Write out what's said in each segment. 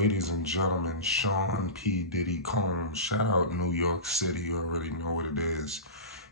Ladies and gentlemen, Sean P. Diddy Combs, shout out New York City, you already know what it is.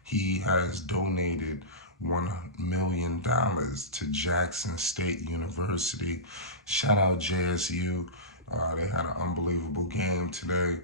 He has donated $1 million to Jackson State University. Shout out JSU. They had an unbelievable game today.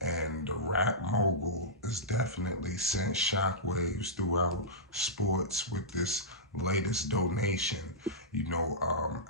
And the rap mogul has definitely sent shockwaves throughout sports with this latest donation.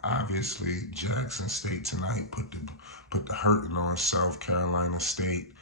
Obviously Jackson State tonight put the hurting on South Carolina State.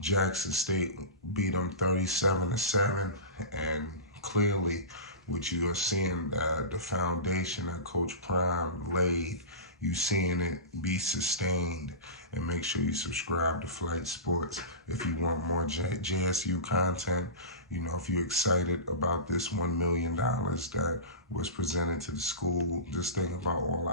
Jackson State beat them 37-7, and clearly, what you are seeing, the foundation that Coach Prime laid, you seeing it be sustained. And make sure you subscribe to Flight Sports if you want more JSU content. If you're excited about this $1 million that was presented to the school, just think about all the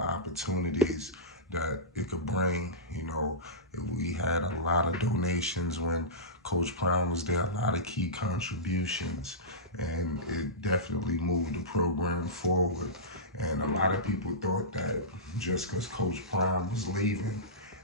opportunities that it could bring. We had a lot of donations when Coach Prime was there, a lot of key contributions, and it definitely moved the program forward. And a lot of people thought that just because Coach Prime was leaving,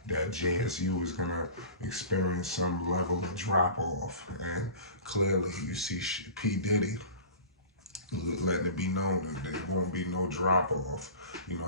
that JSU was going to experience some level of drop-off. And clearly you see P. Diddy letting it be known that there won't be no drop-off,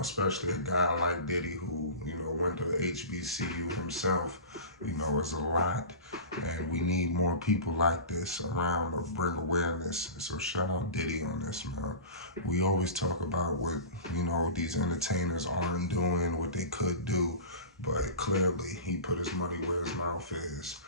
especially a guy like Diddy who, went to HBCU himself, is a lot. And we need more people like this around to bring awareness. So shout out Diddy on this, man. We always talk about what, these entertainers aren't doing, what they could do, but clearly he put his money where his mouth is.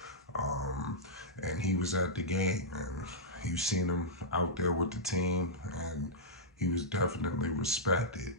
And he was at the game, and you've seen him out there with the team, and he was definitely respected.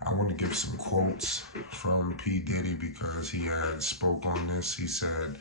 I want to give some quotes from P. Diddy because he had spoke on this. He said,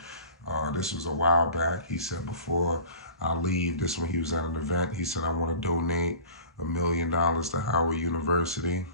this was a while back, he said, before I leave, this when he was at an event, he said, I want to donate $1 million to Howard University.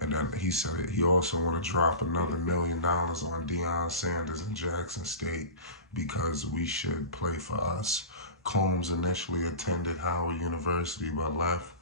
And then he said he also want to drop another $1 million on Deion Sanders and Jackson State because we should play for us. Combs initially attended Howard University but left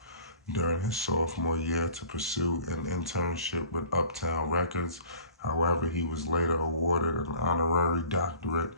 during his sophomore year to pursue an internship with Uptown Records. However, he was later awarded an honorary doctorate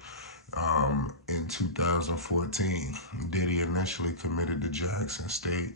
in 2014. Diddy initially committed to Jackson State,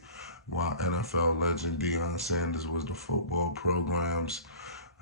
while NFL legend Deion Sanders was the football program's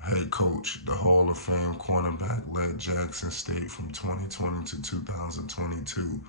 head coach. The Hall of Fame cornerback led Jackson State from 2020 to 2022.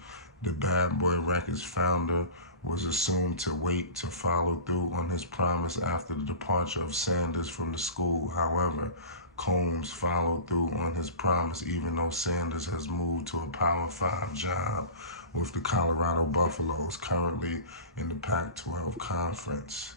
The Bad Boy Records founder was assumed to wait to follow through on his promise after the departure of Sanders from the school. However, Combs followed through on his promise even though Sanders has moved to a Power 5 job with the Colorado Buffaloes, currently in the Pac-12 conference.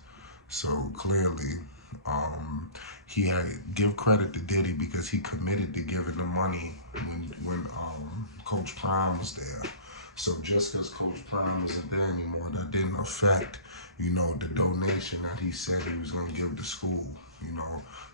So clearly, he had give credit to Diddy because he committed to giving the money when Coach Prime was there. So just because Coach Prime wasn't there anymore, that didn't affect, the donation that he said he was going to give to school,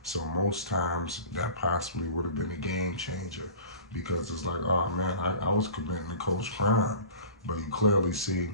So most times that possibly would have been a game changer because it's like, oh man, I was committing to Coach Prime. But you clearly see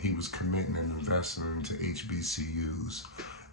he was committing and investing into HBCUs.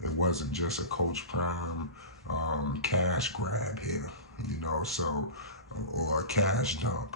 It wasn't just a Coach Prime cash grab here, or a cash dump,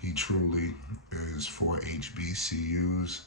He truly is for HBCUs.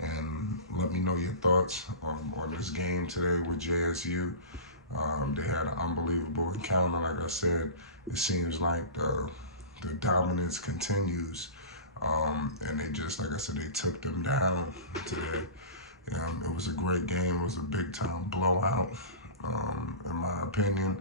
And let me know your thoughts on this game today with JSU. They had an unbelievable encounter. Like I said, it seems like the dominance continues. And they just, like I said, they took them down today. It was a great game. It was a big-time blowout, in my opinion.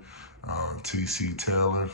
T.C. Taylor,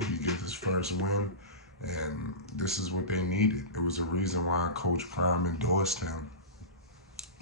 he gets his first win. And this is what they needed. It was a reason why Coach Prime endorsed him.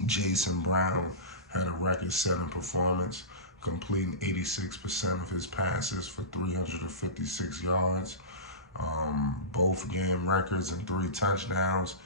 Jason Brown had a record-setting performance, completing 86% of his passes for 356 yards. Both game records and 3 touchdowns.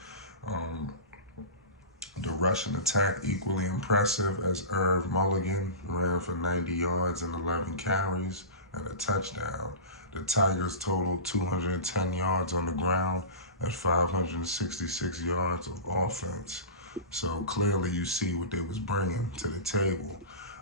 The rushing attack equally impressive as Irv Mulligan ran for 90 yards and 11 carries and a touchdown. The Tigers totaled 210 yards on the ground and 566 yards of offense. So clearly you see what they was bringing to the table.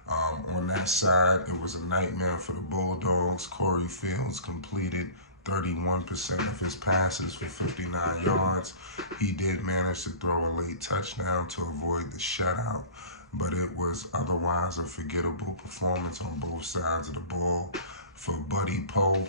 On that side, it was a nightmare for the Bulldogs. Corey Fields completed 31% of his passes for 59 yards. He did manage to throw a late touchdown to avoid the shutout, but it was otherwise a forgettable performance on both sides of the ball. For Buddy Poe,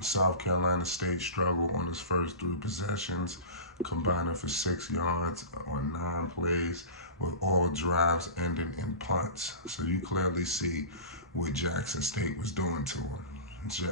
South Carolina State struggled on his first 3 possessions, combining for 6 yards on 9 plays, with all drives ending in punts. So you clearly see what Jackson State was doing to him.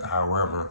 However,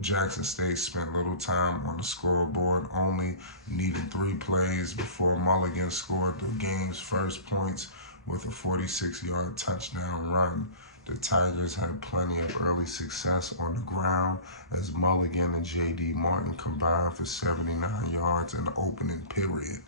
Jackson State spent little time on the scoreboard, only needing 3 plays before Mulligan scored the game's first points with a 46-yard touchdown run. The Tigers had plenty of early success on the ground as Mulligan and J.D. Martin combined for 79 yards in the opening period.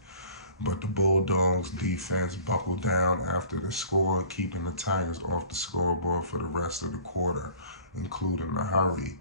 But the Bulldogs' defense buckled down after the score, keeping the Tigers off the scoreboard for the rest of the quarter, including the hurry.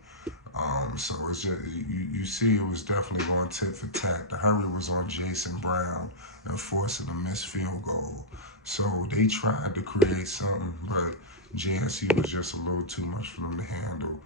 So it's just, you see it was definitely going tit for tat. The hurry was on Jason Brown and forcing a missed field goal. So they tried to create something, but JSU was just a little too much for them to handle.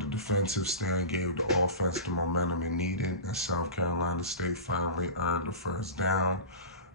The defensive stand gave the offense the momentum it needed, and South Carolina State finally earned the first down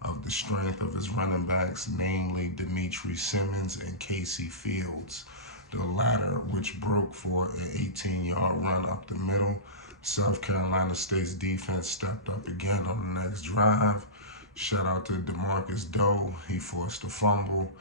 of the strength of his running backs, namely Demetri Simmons and Casey Fields. The latter, which broke for an 18-yard run up the middle. South Carolina State's defense stepped up again on the next drive. Shout out to DeMarcus Doe. He forced a fumble.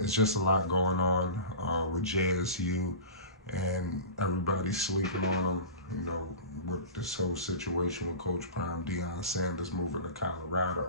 It's just a lot going on with JSU, and everybody's sleeping on them, with this whole situation with Coach Prime Deion Sanders moving to Colorado.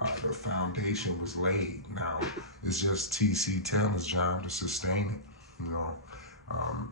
The foundation was laid. Now, it's just T.C. Taylor's job to sustain it.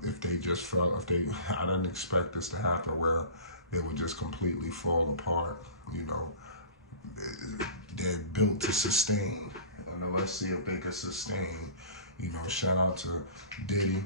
If they just felt, I didn't expect this to happen where they would just completely fall apart. They're built to sustain. And let's see if they can sustain. Shout out to Diddy.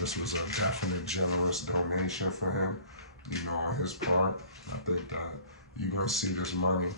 This was a definite generous donation for him, on his part. I think that you're going to see this money,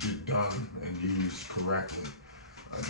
get done and used correctly.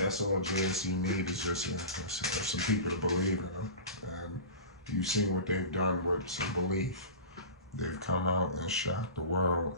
That's all JSU need is just some people to believe in them. And you've seen what they've done with some belief. They've come out and shocked the world,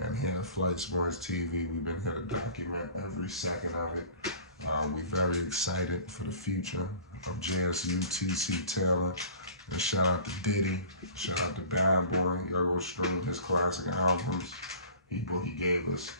And here at Flight Sports TV, we've been here to document every second of it. We're very excited for the future of JSU, T.C. Taylor. And shout out to Diddy. Shout out to Bad Boy. Y'all go stream his classic albums. He gave us,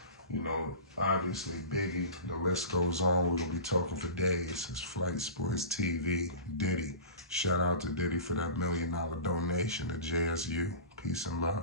obviously Biggie. The list goes on. We're going to be talking for days. It's Flight Sports TV. Diddy. Shout out to Diddy for that $1 million donation to JSU. Peace and love.